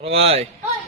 বড় ভাই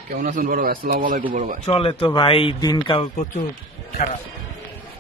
কেমন আছেন বড় ভাই? আসসালামু আলাইকুম বড় ভাই। চলে তো ভাই, দিনকাল প্রচুর খারাপ।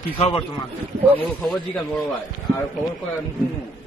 কি খবর তোমার? আমার খবর জিজ্ঞাসা বড় ভাই, আর খবর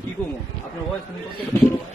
কি কমু আপনার বয়স তুমি কত বড় ভাই?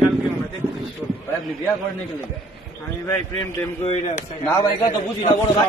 কালকে মনে দেখছিস ভাই আপনি বিয়া করেন নাকি লেগে? আমি ভাই প্রেম টেম করি না। না ভাই এটা তো বুঝি না বড় ভাই।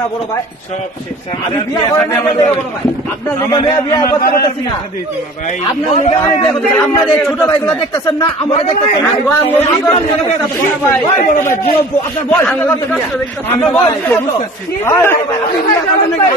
না বড় ভাই সব শেষ। আমি বিয়া করেন নাকি লেগে বড় ভাই? আপনার লেগে বিয়া করতে পারতেছি না। ভাই আপনার লেগে আমি বিয়া করতে আপনাদের ছোট ভাইগুলো দেখতেছেন না, আমারে দেখতেছেন না। ভাই বড় ভাই আপনার বয়স আপনার বয়স কত? আপনি বিয়া করেন নাকি?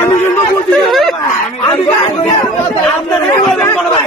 আমি কিন্তু বলছি আমি আপনার বড় ভাই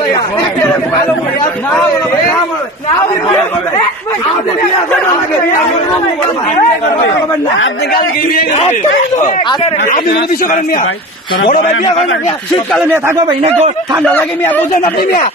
ভালো করে না বড় ভাই না আপনি বিয়া করেন আগে বিয়া করবেন না। আপনি কালকে বিয়ে করবেন আপনি যদি বিষয় করেন মিয়া বড় ভাই বিয়া করেন মিয়া শীতকালে মিয়া থাকবে ভাই না ঠান্ডা লাগে মিয়া বুঝেন আপনি মিয়া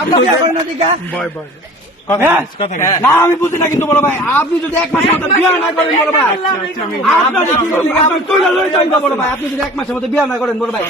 আপনি বিয়া করেন না দিকা বয় বয় না আমি বুঝি না কিন্তু বড় ভাই আপনি যদি এক মাসের মধ্যে বিয়া না করেন বড় ভাই আপনাদের কি বলি আপনি তুই লই যাইবা বড় ভাই আপনি যদি এক মাসের মধ্যে বিয়া না করেন বড় ভাই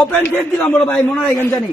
ওপেন গেট দিলাম বড় ভাই মনে রাখেন জানি